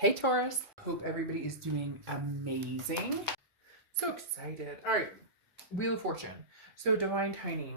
Hey Taurus, hope everybody is doing amazing. So excited. All right, Wheel of Fortune. So divine timing,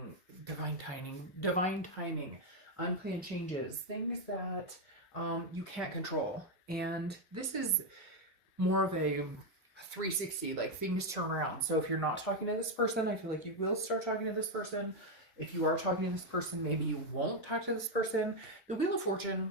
unplanned changes, things that you can't control. And this is more of a 360, like things turn around. So if you're not talking to this person, I feel like you will start talking to this person. If you are talking to this person, maybe you won't talk to this person. The Wheel of Fortune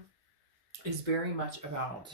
is very much about,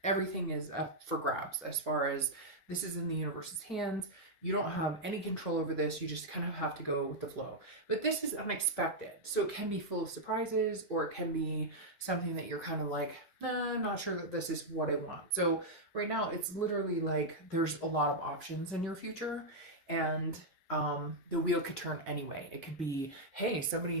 everything is up for grabs as far as this is in the universe's hands. You don't have any control over this. You just kind of have to go with the flow. But this is unexpected. So it can be full of surprises, or it can be something that you're kind of like, nah, I'm not sure that this is what I want. So right now it's literally like there's a lot of options in your future, and the wheel could turn anyway. It could be, hey, somebody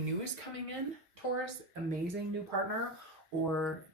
new is coming in, Taurus, amazing new partner, or,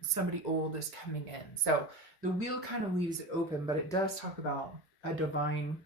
somebody old is coming in. So the wheel kind of leaves it open, but it does talk about a divine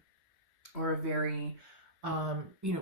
or a very,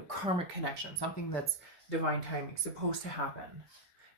karmic connection, something that's divine timing, supposed to happen.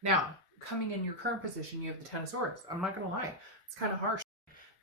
Now, coming in your current position, you have the Ten of Swords. I'm not going to lie, it's kind of harsh.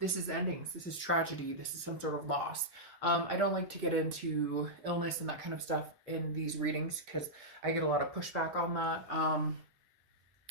This is endings. This is tragedy. This is some sort of loss. I don't like to get into illness and that kind of stuff in these readings because I get a lot of pushback on that.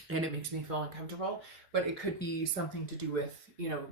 And it makes me feel uncomfortable, but it could be something to do with,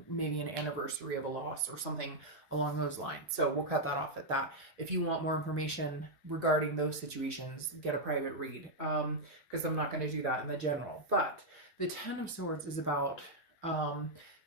maybe an anniversary of a loss or something along those lines. So we'll cut that off at that. If you want more information regarding those situations, get a private read, because I'm not going to do that in the general. But the Ten of Swords is about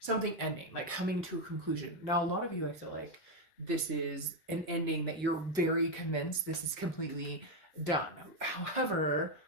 something ending, like coming to a conclusion. Now, a lot of you, I feel like this is an ending that you're very convinced this is completely done. However,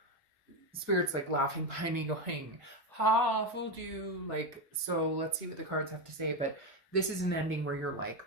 Spirit's like laughing behind me going, ha, fooled you. Like, so let's see what the cards have to say. But this is an ending where you're like,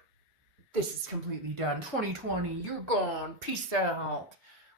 this is completely done. 2020, you're gone. Peace out.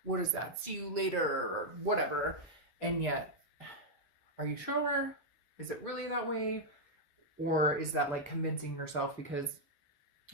What is that? See you later, or whatever. And yet, are you sure? Is it really that way? Or is that like convincing yourself because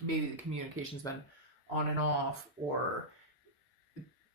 maybe the communication's been on and off, or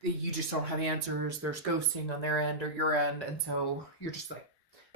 you just don't have answers, there's ghosting on their end or your end, and so you're just like,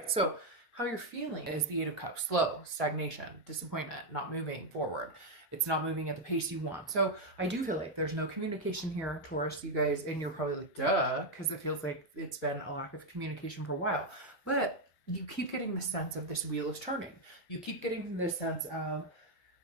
so how you're feeling is the Eight of Cups: slow, stagnation, disappointment, not moving forward. It's not moving at the pace you want. So I do feel like there's no communication here, Taurus, you guys, and you're probably like, duh, because it feels like it's been a lack of communication for a while. But you keep getting the sense of this wheel is turning. You keep getting this sense of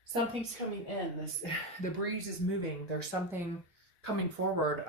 something's coming in. The breeze is moving. There's something coming forward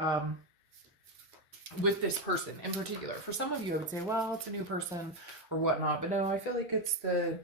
with this person in particular. For some of you, I would say, well, it's a new person or whatnot, but no, I feel like it's a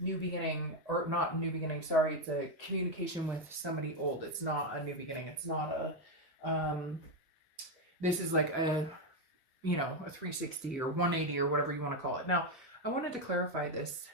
new beginning, or not new beginning, sorry, it's a communication with somebody old. It's not a new beginning. It's not this is like a 360 or 180 or whatever you want to call it. Now, I wanted to clarify this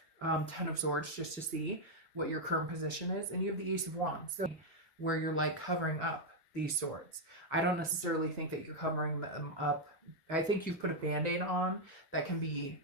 Ten of Swords just to see what your current position is, and you have the Ace of Wands, so where you're like covering up these swords. I don't necessarily think that you're covering them up. I think you've put a band-aid on that can be,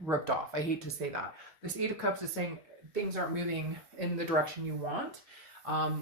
ripped off. I hate to say that. This Eight of Cups is saying things aren't moving in the direction you want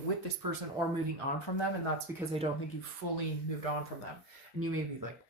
with this person, or moving on from them, and that's because I don't think you've fully moved on from them. And you may be like,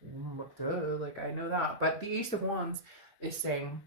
duh, like I know that. But the Ace of Wands is saying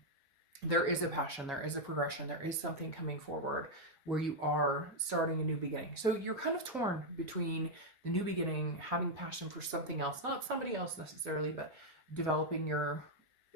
there is a passion, there is a progression, there is something coming forward where you are starting a new beginning. So you're kind of torn between the new beginning, having passion for something else, not somebody else necessarily, but developing your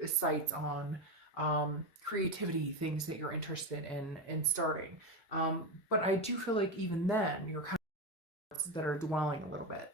sights on creativity, things that you're interested in starting. But I do feel like even then, you're kind of that are dwelling a little bit.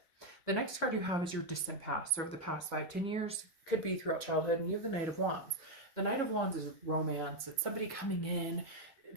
The next card you have is your distant past. So over the past 5-10 years, could be throughout childhood, and you have the Knight of Wands. The Knight of Wands is romance. It's somebody coming in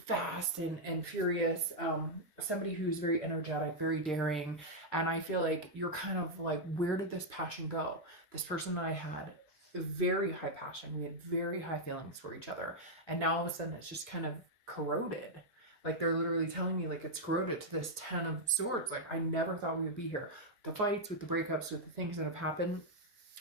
fast and furious, somebody who's very energetic, very daring, and I feel like you're kind of like, where did this passion go? This person and I had a very high passion. We had very high feelings for each other, and now all of a sudden it's just kind of corroded. Like, they're literally telling me like it's corroded to this Ten of Swords. Like, I never thought we would be here. The fights, with the breakups, with the things that have happened,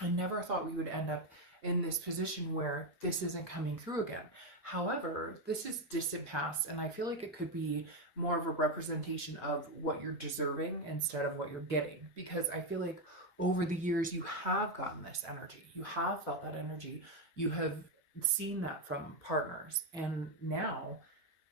I never thought we would end up in this position where this isn't coming through again. However, this is distant past, and I feel like it could be more of a representation of what you're deserving instead of what you're getting, because I feel like over the years you have gotten this energy, you have felt that energy, you have seen that from partners, and now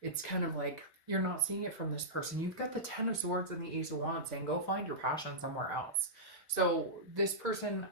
it's kind of like you're not seeing it from this person. You've got the Ten of Swords and the Ace of Wands saying, go find your passion somewhere else. So this person,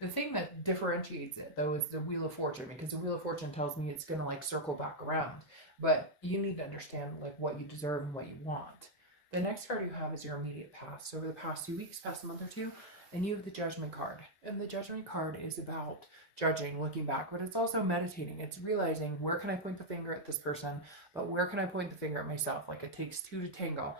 the thing that differentiates it though is the Wheel of Fortune, because the Wheel of Fortune tells me it's going to like circle back around. But you need to understand like what you deserve and what you want. The next card you have is your immediate past. So over the past 2 weeks, past a month or two, and you have the Judgment card. And the Judgment card is about judging, looking back, but it's also meditating. It's realizing, where can I point the finger at this person, but where can I point the finger at myself? Like, it takes two to tango.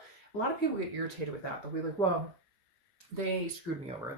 A lot of people get irritated with that. They'll be like, well, they screwed me over.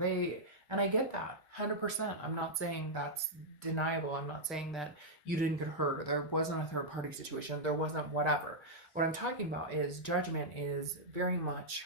And I get that 100%. I'm not saying that's deniable. I'm not saying that you didn't get hurt or there wasn't a third party situation. There wasn't whatever. What I'm talking about is judgment is very much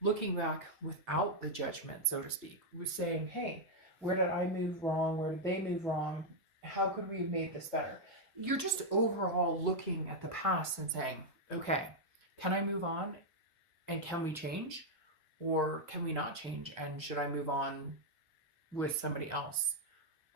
looking back without the judgment, so to speak. We're saying, hey, where did I move wrong? Where did they move wrong? How could we have made this better? You're just overall looking at the past and saying, okay, can I move on? And can we change? Or can we not change? And should I move on with somebody else?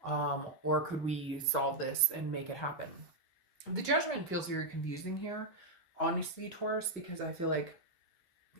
Or could we solve this and make it happen? The judgment feels very confusing here, honestly, Taurus, because I feel like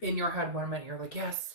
in your head, 1 minute you're like, yes,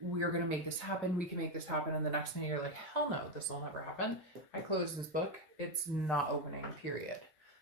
we're going to make this happen. We can make this happen. And the next minute you're like, hell no, this will never happen. I close this book. It's not opening, period.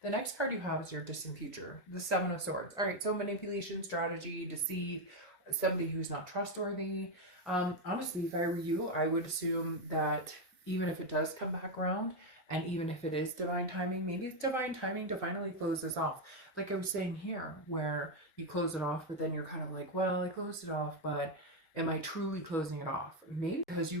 The next card you have is your distant future, the Seven of Swords. All right, so manipulation, strategy, deceit, somebody who's not trustworthy. Honestly, if I were you, I would assume that even if it does come back around, and even if it is divine timing, maybe it's divine timing to finally close this off. Like I was saying here, where you close it off, but then you're kind of like, well, I closed it off, but am I truly closing it off? Maybe because you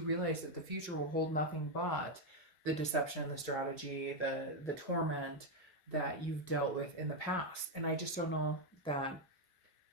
realize that the future will hold nothing but the deception, the strategy, the torment that you've dealt with in the past. And I just don't know that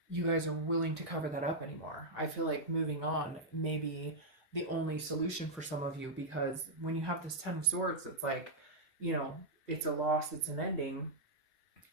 you guys are willing to cover that up anymore. I feel like moving on may be the only solution for some of you, because when you have this Ten of Swords, it's like, you know, it's a loss, it's an ending.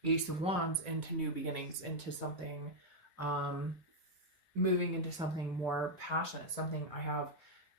Ace of Wands into new beginnings, into something, moving into something more passionate, something I have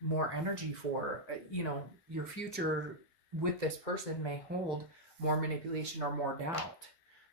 more energy for. You know, your future with this person may hold more manipulation or more doubt.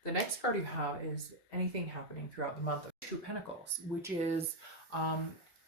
The next card you have is anything happening throughout the month of Two of Pentacles, which is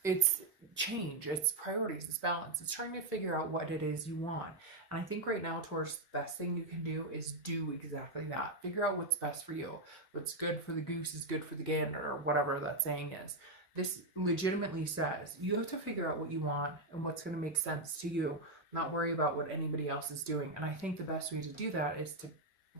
it's change, it's priorities, it's balance, it's trying to figure out what it is you want. And I think right now, Taurus, the best thing you can do is do exactly that. Figure out what's best for you. What's good for the goose is good for the gander, or whatever that saying is. This legitimately says you have to figure out what you want and what's going to make sense to you, not worry about what anybody else is doing. And I think the best way to do that is to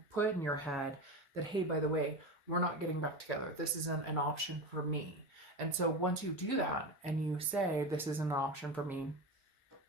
put in your head that, hey, by the way, we're not getting back together. This isn't an option for me. And so once you do that and you say, this isn't an option for me,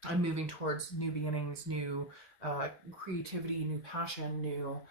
I'm moving towards new beginnings, new creativity, new passion, new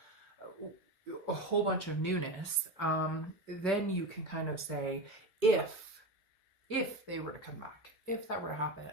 a whole bunch of newness, then you can kind of say, if they were to come back, if that were to happen,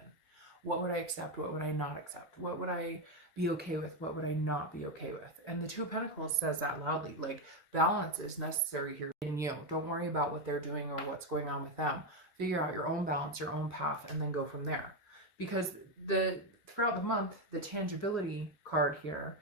what would I accept? What would I not accept? What would I be okay with? What would I not be okay with? And the Two of Pentacles says that loudly. Like, balance is necessary here in you. Don't worry about what they're doing or what's going on with them. Figure out your own balance, your own path, and then go from there. Because throughout the month, the tangibility card here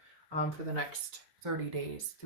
for the next 30 days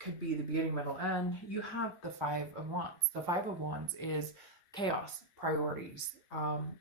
could be the beginning, middle, end. You have the Five of Wands. The Five of Wands is chaos, priorities.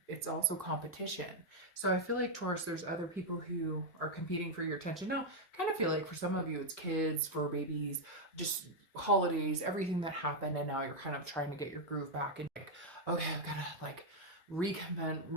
It's also competition. So I feel like, Taurus, there's other people who are competing for your attention. Now, kind of feel like for some of you, it's kids, fur babies, just holidays, everything that happened, and now you're kind of trying to get your groove back and like, okay, I've got to like reconvene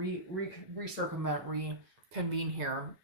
here.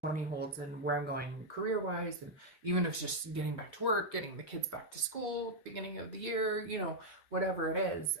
What he holds and where I'm going career-wise, and even if it's just getting back to work, getting the kids back to school, beginning of the year, you know, whatever it is.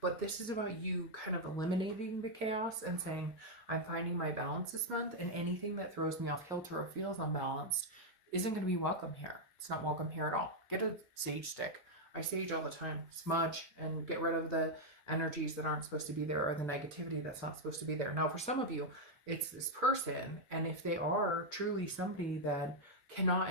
But this is about you kind of eliminating the chaos and saying, I'm finding my balance this month, and anything that throws me off kilter or feels unbalanced isn't going to be welcome here. It's not welcome here at all. Get a sage stick. I sage all the time. Smudge and get rid of the energies that aren't supposed to be there, or the negativity that's not supposed to be there. Now, for some of you, it's this person, and if they are truly somebody that cannot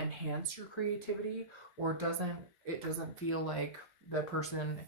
enhance your creativity, or it doesn't feel like the person.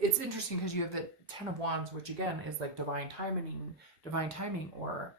It's interesting because you have the Ten of Wands, which again is like divine timing, or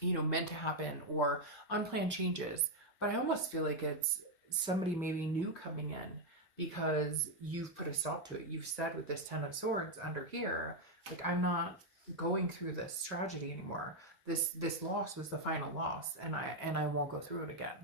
you know, meant to happen, or unplanned changes. But I almost feel like it's somebody maybe new coming in because you've put a stop to it. You've said with this Ten of Swords under here, like, I'm not going through this tragedy anymore. This loss was the final loss, and I won't go through it again.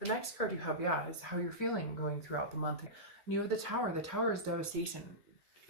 The next card you have, yeah, is how you're feeling going throughout the month. And you have the Tower. The Tower is devastation.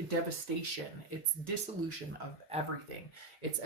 Devastation. It's dissolution of everything. It's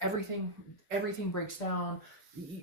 everything breaks down,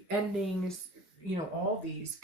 endings, you know, all these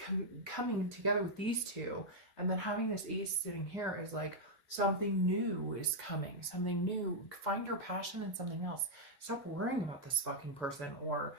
coming together with these two, and then having this Ace sitting here is like something new is coming, something new. Find your passion in something else. Stop worrying about this fucking person or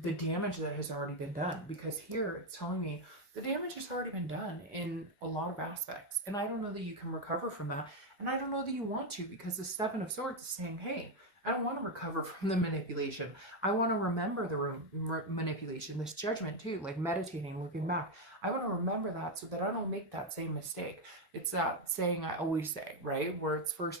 the damage that has already been done, because here it's telling me the damage has already been done in a lot of aspects, and I don't know that you can recover from that, and I don't know that you want to, because the Seven of Swords is saying, hey, I don't want to recover from the manipulation. I want to remember the manipulation, this judgment too, like meditating, looking back. I want to remember that so that I don't make that same mistake. It's that saying I always say, right? Where it's first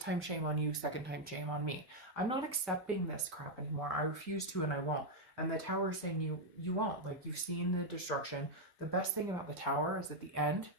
time shame on you, second time shame on me. I'm not accepting this crap anymore. I refuse to, and I won't. And the Tower is saying you won't. Like, you've seen the destruction. The best thing about the Tower is at the end,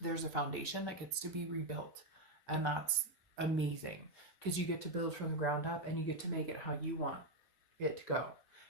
there's a foundation that gets to be rebuilt. And that's amazing, because you get to build from the ground up and you get to make it how you want it to go.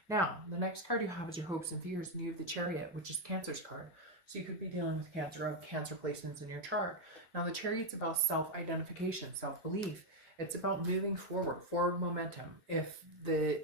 Now, the next card you have is your hopes and fears, and you have the Chariot, which is Cancer's card. So you could be dealing with Cancer, or Cancer placements in your chart. Now, the Chariot's about self-identification, self-belief. It's about moving forward momentum. If the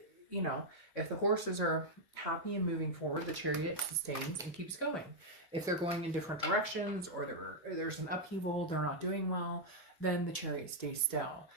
horses are happy and moving forward, the Chariot sustains and keeps going. If they're going in different directions, or there's an upheaval, they're not doing well, then the Chariot stays still.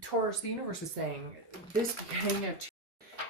Taurus, the universe is saying this hangout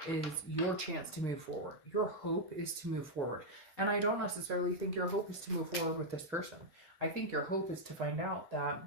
is your chance to move forward. Your hope is to move forward. And I don't necessarily think your hope is to move forward with this person. I think your hope is to find out that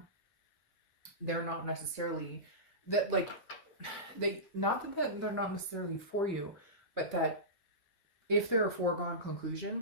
they're not necessarily, that like, not that they're not necessarily for you, but that if they're a foregone conclusion,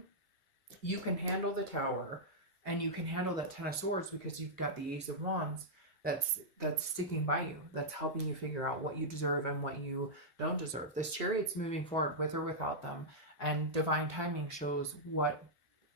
you can handle the Tower and you can handle that Ten of Swords, because you've got the Ace of Wands that's sticking by you, that's helping you figure out what you deserve and what you don't deserve. This Chariot's moving forward with or without them, and divine timing shows what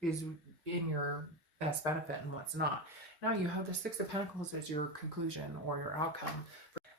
is in your best benefit and what's not. Now you have the Six of Pentacles as your conclusion or your outcome,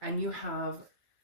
and you have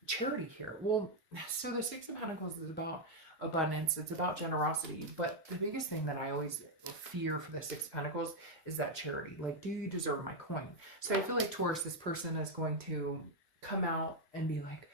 Charity here. Well, so the Six of Pentacles is about abundance, it's about generosity, but the biggest thing that I always fear for the Six of Pentacles is that charity. Like, do you deserve my coin? So I feel like Taurus, this person is going to come out and be like,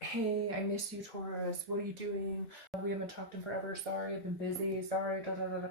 hey, I miss you, Taurus. What are you doing? We haven't talked in forever. Sorry, I've been busy. Sorry. Da, da, da, da.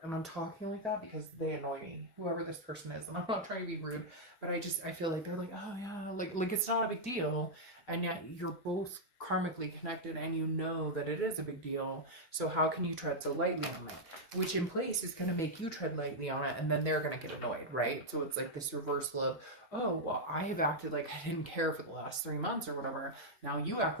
And I'm talking like that because they annoy me, whoever this person is. And I'm not trying to be rude, but I feel like they're like, oh yeah, like it's not a big deal. And yet you're both karmically connected, and you know that it is a big deal. So how can you tread so lightly on it? Which in place is going to make you tread lightly on it, and then they're going to get annoyed, right? So it's like this reversal of, oh, well, I have acted like I didn't care for the last 3 months or whatever. Now you act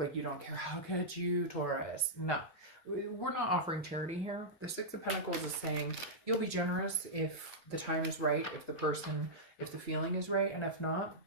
like you don't care. How could you, Taurus? No, we're not offering charity here. The Six of Pentacles is saying you'll be generous if the time is right, if the feeling is right, and if not,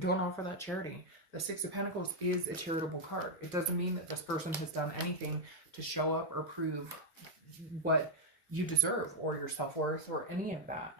don't offer that charity. The Six of Pentacles is a charitable card. It doesn't mean that this person has done anything to show up or prove what you deserve or your self-worth or any of that.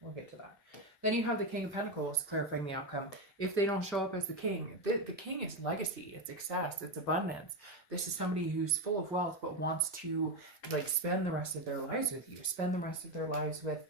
We'll get to that. Then you have the King of Pentacles clarifying the outcome. If they don't show up as the king, the king is legacy, it's success, it's abundance. This is somebody who's full of wealth but wants to like spend the rest of their lives with you, spend the rest of their lives with,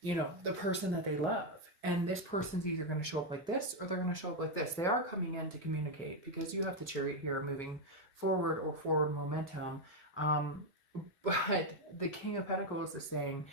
you know, the person that they love. And this person's either going to show up like this or they're going to show up like this. They are coming in to communicate because you have the Chariot here moving forward or forward momentum. But the King of Pentacles is saying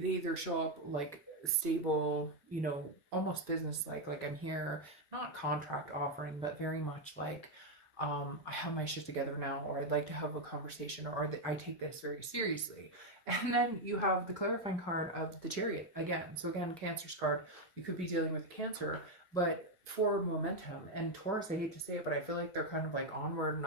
they either show up like stable, you know, almost business-like I'm here, not contract offering, but very much like, I have my shit together now, or I'd like to have a conversation, or I take this very seriously. And then you have the clarifying card of the Chariot again. So again, Cancer's card, you could be dealing with Cancer, but forward momentum. And Taurus, I hate to say it, but I feel like they're kind of like onward and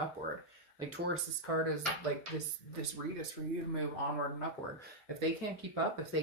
upward. Like Taurus's card is like this read is for you to move onward and upward. If they can't keep up, if they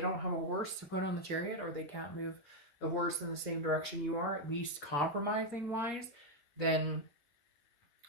don't have a horse to put on the Chariot, or they can't move the horse in the same direction you are, at least compromising wise, then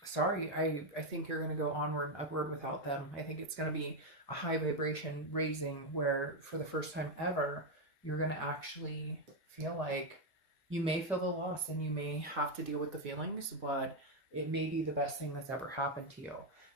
sorry, I think you're going to go onward and upward without them. I think it's going to be a high vibration raising where for the first time ever, you're going to actually feel like you may feel the loss and you may have to deal with the feelings, but it may be the best thing that's ever happened to you.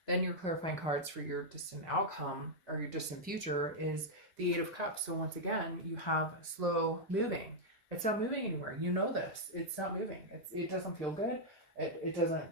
Then your clarifying cards for your distant outcome or your distant future is the Eight of Cups. So once again, you have slow moving. It's not moving anywhere. You know this. It's not moving. It doesn't feel good. It doesn't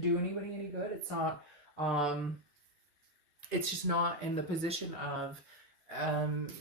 do anybody any good. It's not, it's just not in the position of,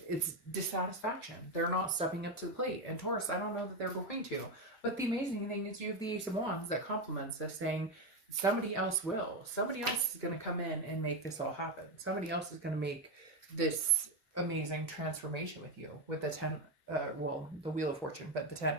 it's dissatisfaction. They're not stepping up to the plate. And Taurus, I don't know that they're going to. But the amazing thing is you have the Ace of Wands that complements this, saying somebody else will. Somebody else is going to come in and make this all happen. Somebody else is going to make this amazing transformation with you with the 10, well, the Wheel of Fortune, but the 10.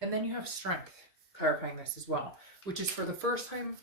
And then you have Strength clarifying this as well, which is for the first time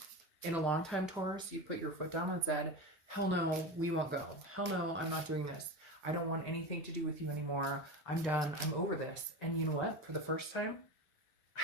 in a long time, Taurus, you put your foot down and said, hell no, we won't go. Hell no, I'm not doing this. I don't want anything to do with you anymore. I'm done. I'm over this. And you know what? For the first time,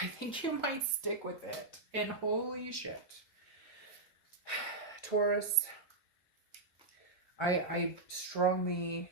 I think you might stick with it. And holy shit. Taurus, I strongly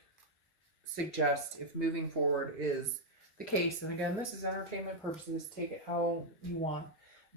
suggest, if moving forward is the case, and again, this is entertainment purposes, take it how you want,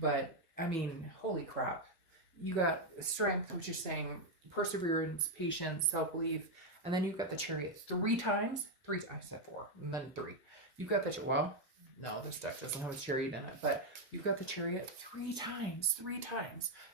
but I mean, holy crap. You got Strength, which is saying perseverance, patience, self-belief, and then you've got the Chariot 3 times. I said 4, and then 3. You've got the, well, no, this deck doesn't have a Chariot in it, but you've got the Chariot 3 times.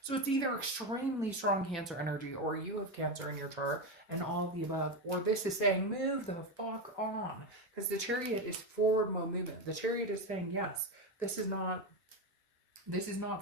So it's either extremely strong Cancer energy, or you have Cancer in your chart, and all of the above, or this is saying, move the fuck on. Because the Chariot is forward mode movement. The Chariot is saying, yes, this is not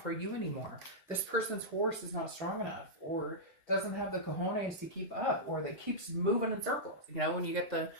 for you anymore. This person's horse is not strong enough, or doesn't have the cojones to keep up, or that keeps moving in circles. You know, when you get the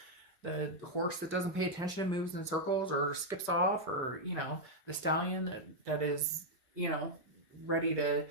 horse that doesn't pay attention and moves in circles or skips off, or, you know, the stallion that is, you know, ready to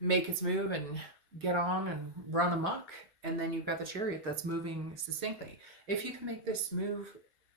make its move and get on and run amok. And then you've got the Chariot that's moving succinctly. If you can make this move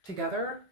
together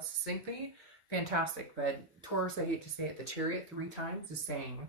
succinctly, fantastic. But Taurus, I hate to say it, the Chariot 3 times is saying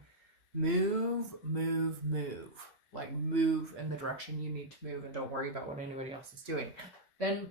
move, move, move. Like, move in the direction you need to move and don't worry about what anybody else is doing. Then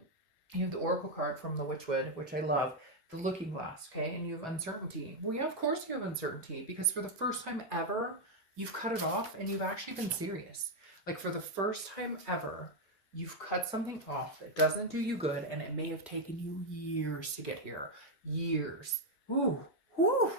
you have the Oracle card from the Witchwood, which I love, the Looking Glass, okay? And you have uncertainty. Well, yeah, of course you have uncertainty, because for the first time ever, you've cut it off and you've actually been serious. Like, for the first time ever, you've cut something off that doesn't do you good, and it may have taken you years to get here. Years. Woo, woo.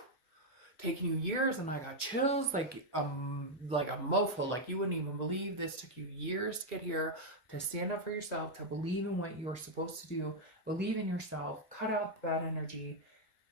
Taking you years, and I got chills like a mofo. Like, you wouldn't even believe this took you years to get here, to stand up for yourself, to believe in what you're supposed to do, believe in yourself, cut out the bad energy,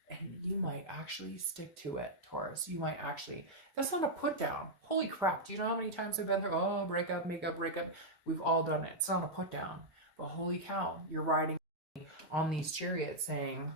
and you might actually stick to it, Taurus. You might actually. That's not a put down. Holy crap. Do you know how many times I've been there? Oh, break up, make up, break up. We've all done it. It's not a put down. But holy cow, you're riding on these chariots saying,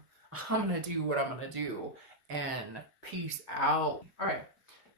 I'm going to do what I'm going to do. And peace out. All right,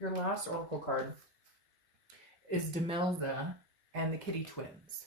your last oracle card is Demelza and the Kitty Twins.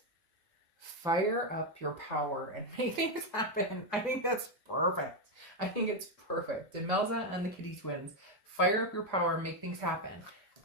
Fire up your power and make things happen. I think that's perfect. I think it's perfect. Demelza and the Kitty Twins. Fire up your power and make things happen.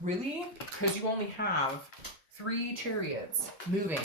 Really? Because you only have 3 chariots moving,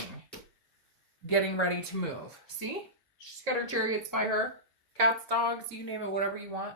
getting ready to move. See? She's got her chariots by her. Cats, dogs, you name it, whatever you want.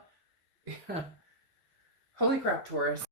Holy crap, Taurus.